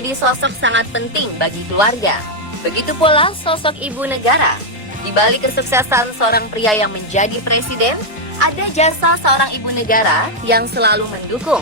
menjadi sosok sangat penting bagi keluarga. Begitu pula sosok ibu negara. Di balik kesuksesan seorang pria yang menjadi presiden, ada jasa seorang ibu negara yang selalu mendukung.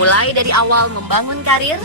Mulai dari awal membangun karir,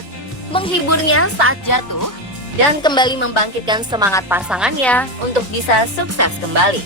menghiburnya saat jatuh, dan kembali membangkitkan semangat pasangannya untuk bisa sukses kembali.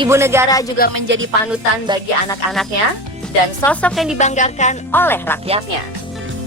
Ibu negara juga menjadi panutan bagi anak-anaknya dan sosok yang dibanggakan oleh rakyatnya.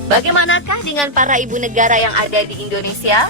Bagaimanakah dengan para ibu negara yang ada di Indonesia?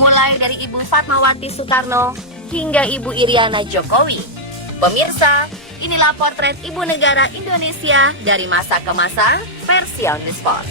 Mulai dari Ibu Fatmawati Soekarno hingga Ibu Iriana Jokowi. Pemirsa, inilah potret ibu negara Indonesia dari masa ke masa versi On The Spot.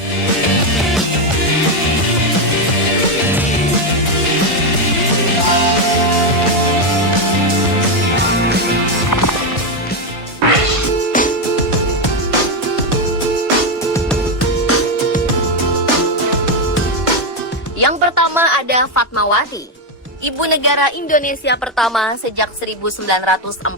Yang pertama ada Fatmawati, ibu negara Indonesia pertama sejak 1945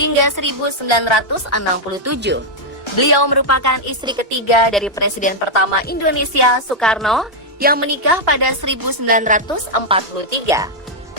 hingga 1967. Beliau merupakan istri ketiga dari Presiden pertama Indonesia, Soekarno, yang menikah pada 1943.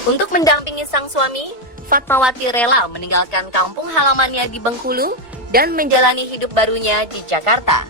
Untuk mendampingi sang suami, Fatmawati rela meninggalkan kampung halamannya di Bengkulu dan menjalani hidup barunya di Jakarta.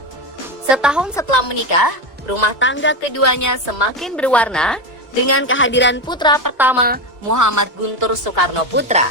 Setahun setelah menikah, rumah tangga keduanya semakin berwarna dengan kehadiran putra pertama, Muhammad Guntur Soekarno Putra.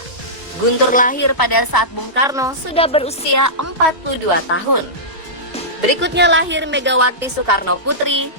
Guntur lahir pada saat Bung Karno sudah berusia 42 tahun. Berikutnya lahir Megawati Soekarno Putri,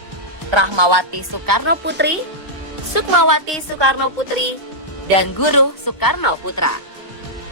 Rahmawati Soekarno Putri, Sukmawati Soekarno Putri, dan Guru Soekarno Putra.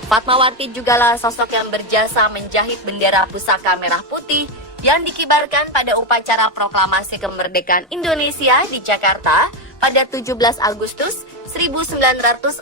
Fatmawati jugalah sosok yang berjasa menjahit bendera pusaka merah putih yang dikibarkan pada upacara proklamasi kemerdekaan Indonesia di Jakarta pada 17 Agustus 1945.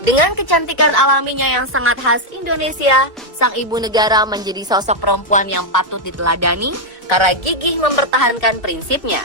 Dengan kecantikan alaminya yang sangat khas Indonesia, sang ibu negara menjadi sosok perempuan yang patut diteladani karena gigih mempertahankan prinsipnya.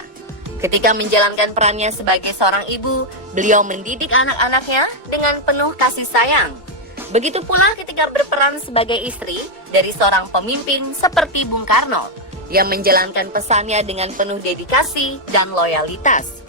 Ketika menjalankan perannya sebagai seorang ibu, beliau mendidik anak-anaknya dengan penuh kasih sayang. Begitu pula ketika berperan sebagai istri dari seorang pemimpin seperti Bung Karno yang menjalankan pesannya dengan penuh dedikasi dan loyalitas.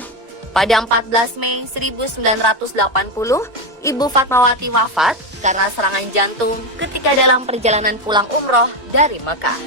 Pada 14 Mei 1980, Ibu Fatmawati wafat karena serangan jantung ketika dalam perjalanan pulang umroh dari Mekah.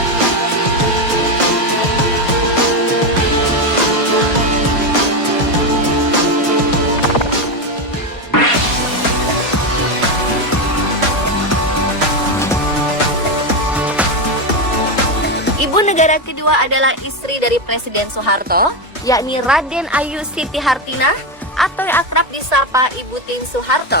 Ibu negara kedua adalah istri dari Presiden Soeharto, yakni Raden Ayu Siti Hartinah atau yang akrab disapa Ibu Tien Soeharto.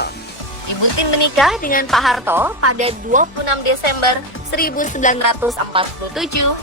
Ibu Tien menikah dengan Pak Harto pada 26 Desember 1947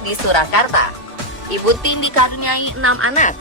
di Surakarta. Ibu Tien dikaruniai 6 anak,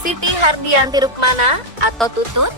Siti Hardianti Rukmana atau Tutut,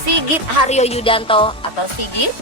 Sigit Haryo Yudanto atau Sigit,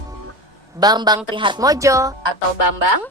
Bambang Trihatmojo atau Bambang,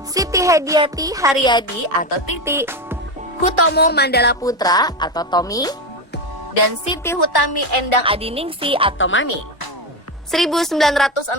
Siti Hediati Haryadi atau Titi, Hutomo Mandala Putra atau Tommy, dan Siti Hutami Endang Adiningsi atau Mami. 1967,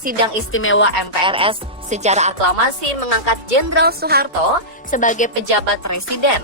sidang istimewa MPRS secara aklamasi mengangkat Jenderal Soeharto sebagai pejabat presiden.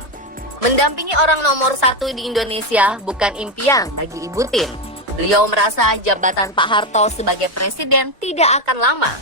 Mendampingi orang nomor 1 di Indonesia bukan impian bagi Ibu Tien. Beliau merasa jabatan Pak Harto sebagai presiden tidak akan lama.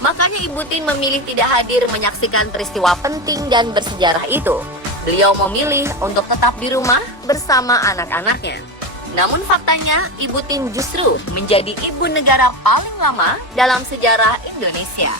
Makanya Ibu Tien memilih tidak hadir menyaksikan peristiwa penting dan bersejarah itu. Beliau memilih untuk tetap di rumah bersama anak-anaknya. Namun faktanya, Ibu Tien justru menjadi ibu negara paling lama dalam sejarah Indonesia.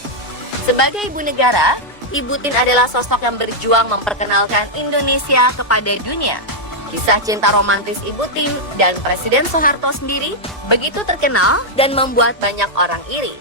Sebagai ibu negara, Ibu Tien adalah sosok yang berjuang memperkenalkan Indonesia kepada dunia. Kisah cinta romantis Ibu Tien dan Presiden Soeharto sendiri begitu terkenal dan membuat banyak orang iri.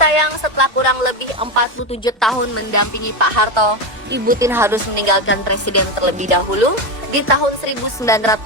Sayang, setelah kurang lebih 47 tahun mendampingi Pak Harto, Ibu Tien harus meninggalkan presiden terlebih dahulu di tahun 1996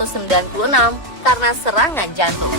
karena serangan jantung.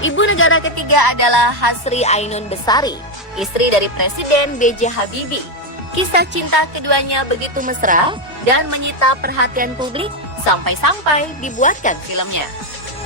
Ibu negara ketiga adalah Hasri Ainun Besari, istri dari Presiden B.J. Habibie. Kisah cinta keduanya begitu mesra dan menyita perhatian publik sampai-sampai dibuatkan filmnya.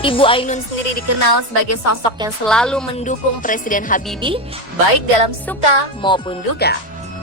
Ibu Ainun sendiri dikenal sebagai sosok yang selalu mendukung Presiden Habibie, baik dalam suka maupun duka.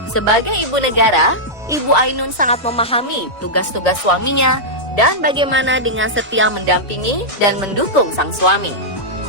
Sebagai ibu negara, Ibu Ainun sangat memahami tugas-tugas suaminya dan bagaimana dengan setia mendampingi dan mendukung sang suami.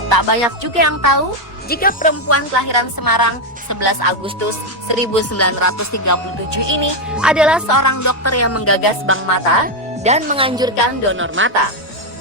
Tak banyak juga yang tahu jika perempuan kelahiran Semarang 11 Agustus 1937 ini adalah seorang dokter yang menggagas bank mata dan menganjurkan donor mata.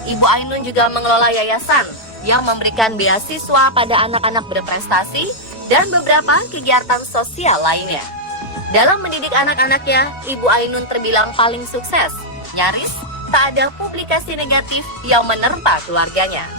Ibu Ainun juga mengelola yayasan yang memberikan beasiswa pada anak-anak berprestasi dan beberapa kegiatan sosial lainnya. Dalam mendidik anak-anaknya, Ibu Ainun terbilang paling sukses. Nyaris tak ada publikasi negatif yang menerpa keluarganya.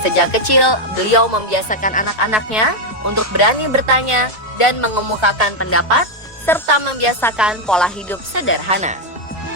Sejak kecil, beliau membiasakan anak-anaknya untuk berani bertanya dan mengemukakan pendapat, serta membiasakan pola hidup sederhana.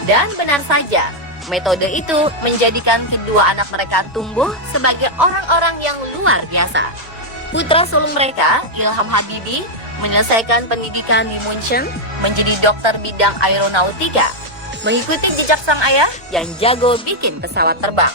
Dan benar saja, metode itu menjadikan kedua anak mereka tumbuh sebagai orang-orang yang luar biasa. Putra sulung mereka, Ilham Habibie, menyelesaikan pendidikan di München menjadi dokter bidang aeronautika, mengikuti jejak sang ayah yang jago bikin pesawat terbang.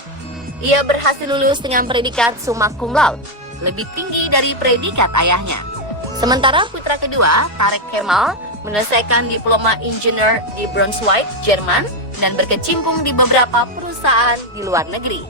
Ia berhasil lulus dengan predikat summa cum laude, lebih tinggi dari predikat ayahnya. Sementara putra kedua, Tarek Kemal, menyelesaikan diploma engineer di Braunschweig, Jerman, dan berkecimpung di beberapa perusahaan di luar negeri.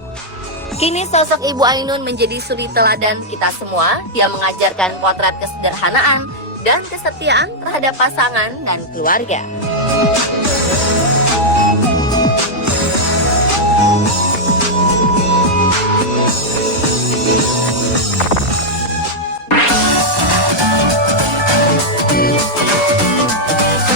Kini sosok Ibu Ainun menjadi suri teladan kita semua yang mengajarkan potret kesederhanaan dan kesetiaan terhadap pasangan dan keluarga.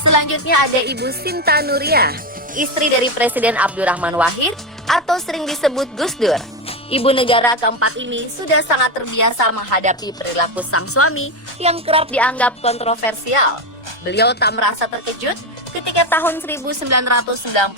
Selanjutnya ada Ibu Sinta Nuriyah, istri dari Presiden Abdurrahman Wahid atau sering disebut Gus Dur. Ibu negara keempat ini sudah sangat terbiasa menghadapi perilaku sang suami yang kerap dianggap kontroversial. Beliau tak merasa terkejut ketika tahun 1999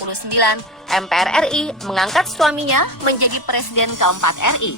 MPR RI mengangkat suaminya menjadi Presiden keempat RI.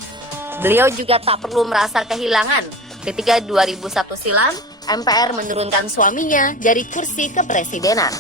Beliau juga tak perlu merasa kehilangan ketika 2001 silam MPR menurunkan suaminya dari kursi kepresidenan.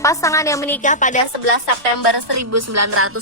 Pasangan yang menikah pada 11 September 1971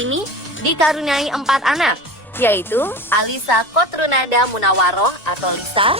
ini dikaruniai 4 anak, yaitu Alisa Kotrunada Munawaroh atau Lisa,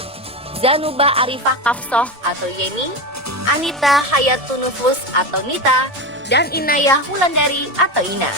Zanubah Arifah Kafsoh atau Yeni, Anita Hayatunufus atau Nita, dan Inayah Wulandari atau Ina.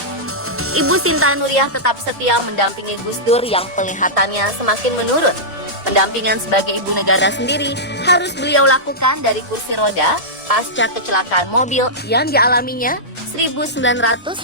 Ibu Sinta Nuriyah tetap setia mendampingi Gus Dur yang penglihatannya semakin menurun. Pendampingan sebagai ibu negara sendiri harus beliau lakukan dari kursi roda pasca kecelakaan mobil yang dialaminya 1993.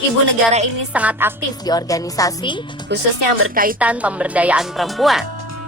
Ibu negara ini sangat aktif di organisasi, khususnya berkaitan pemberdayaan perempuan.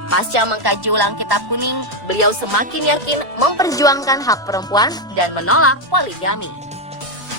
Pasca mengkaji ulang Kitab Kuning, beliau semakin yakin memperjuangkan hak perempuan dan menolak poligami.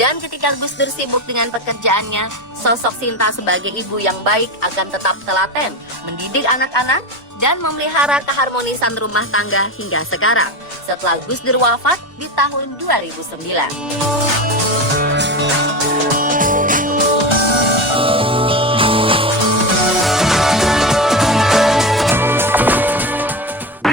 Dan ketika Gus Dur sibuk dengan pekerjaannya, sosok Sinta sebagai ibu yang baik akan tetap telaten, mendidik anak-anak, dan memelihara keharmonisan rumah tangga hingga sekarang, setelah Gus Dur wafat di tahun 2009.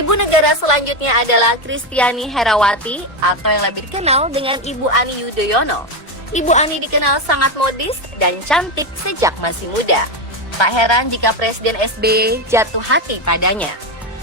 Ibu negara selanjutnya adalah Kristiani Herawati atau yang lebih dikenal dengan Ibu Ani Yudhoyono. Ibu Ani dikenal sangat modis dan cantik sejak masih muda. Tak heran jika Presiden SBY jatuh hati padanya.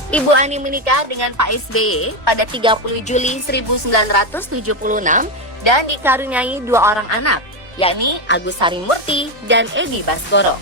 Ibu Ani menikah dengan Pak SBY pada 30 Juli 1976 dan dikaruniai 2 orang anak, yakni Agus Harimurti dan Edi Baskoro.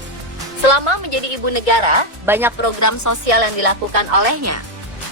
Selama menjadi ibu negara, banyak program sosial yang dilakukan olehnya.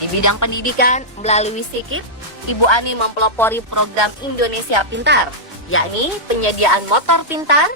Di bidang pendidikan, melalui SIKIP, Ibu Ani mempelopori program Indonesia Pintar, yakni penyediaan motor pintar,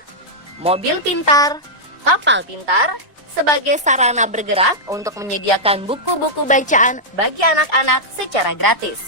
mobil pintar, kapal pintar, sebagai sarana bergerak untuk menyediakan buku-buku bacaan bagi anak-anak secara gratis.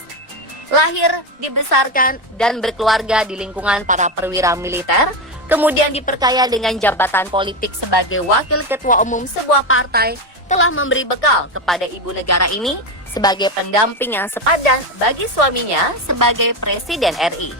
Lahir, dibesarkan, dan berkeluarga di lingkungan para perwira militer, kemudian diperkaya dengan jabatan politik sebagai wakil ketua umum sebuah partai, telah memberi bekal kepada ibu negara ini sebagai pendamping yang sepadan bagi suaminya sebagai Presiden RI.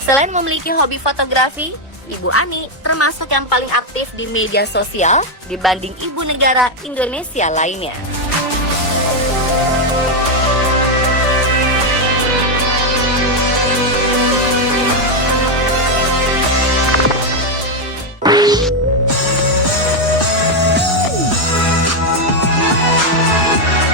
Selain memiliki hobi fotografi, Ibu Ani termasuk yang paling aktif di media sosial dibanding ibu negara Indonesia lainnya.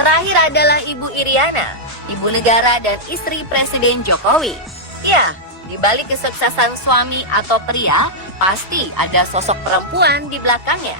Terakhir adalah Ibu Iriana, ibu negara dan istri Presiden Jokowi. Ya, di balik kesuksesan suami atau pria, pasti ada sosok perempuan di belakangnya.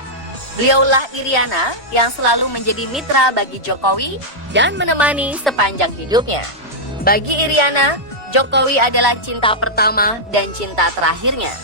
Beliaulah Iriana yang selalu menjadi mitra bagi Jokowi dan menemani sepanjang hidupnya. Bagi Iriana, Jokowi adalah cinta pertama dan cinta terakhirnya.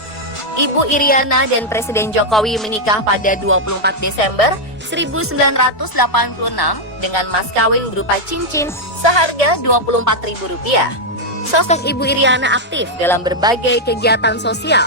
Ibu Iriana dan Presiden Jokowi menikah pada 24 Desember 1986 dengan mas kawin berupa cincin seharga Rp24.000. Sosok Ibu Iriana aktif dalam berbagai kegiatan sosial.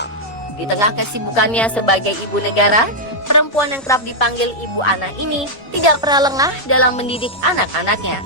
Di tengah kesibukannya sebagai ibu negara, perempuan yang kerap dipanggil Ibu Ana ini tidak pernah lengah dalam mendidik anak-anaknya.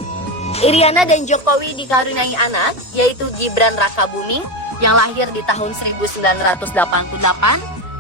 Iriana dan Jokowi dikaruniai anak, yaitu Gibran Rakabuming yang lahir di tahun 1988,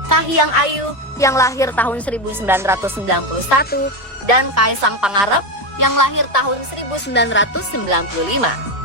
Kahiyang Ayu yang lahir tahun 1991, dan Kaisang Pangarep yang lahir tahun 1995.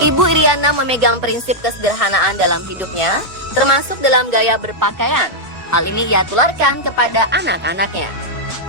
Ibu Iriana memegang prinsip kesederhanaan dalam hidupnya, termasuk dalam gaya berpakaian. Hal ini ia tularkan kepada anak-anaknya.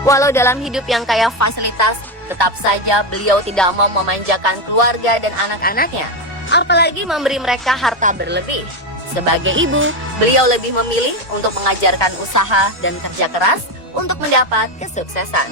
Walau dalam hidup yang kaya fasilitas, tetap saja beliau tidak mau memanjakan keluarga dan anak-anaknya, apalagi memberi mereka harta berlebih. Sebagai ibu, beliau lebih memilih untuk mengajarkan usaha dan kerja keras untuk mendapat kesuksesan.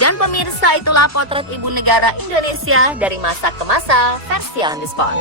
Dan pemirsa, itulah potret ibu negara Indonesia dari masa ke masa versi On The Spot.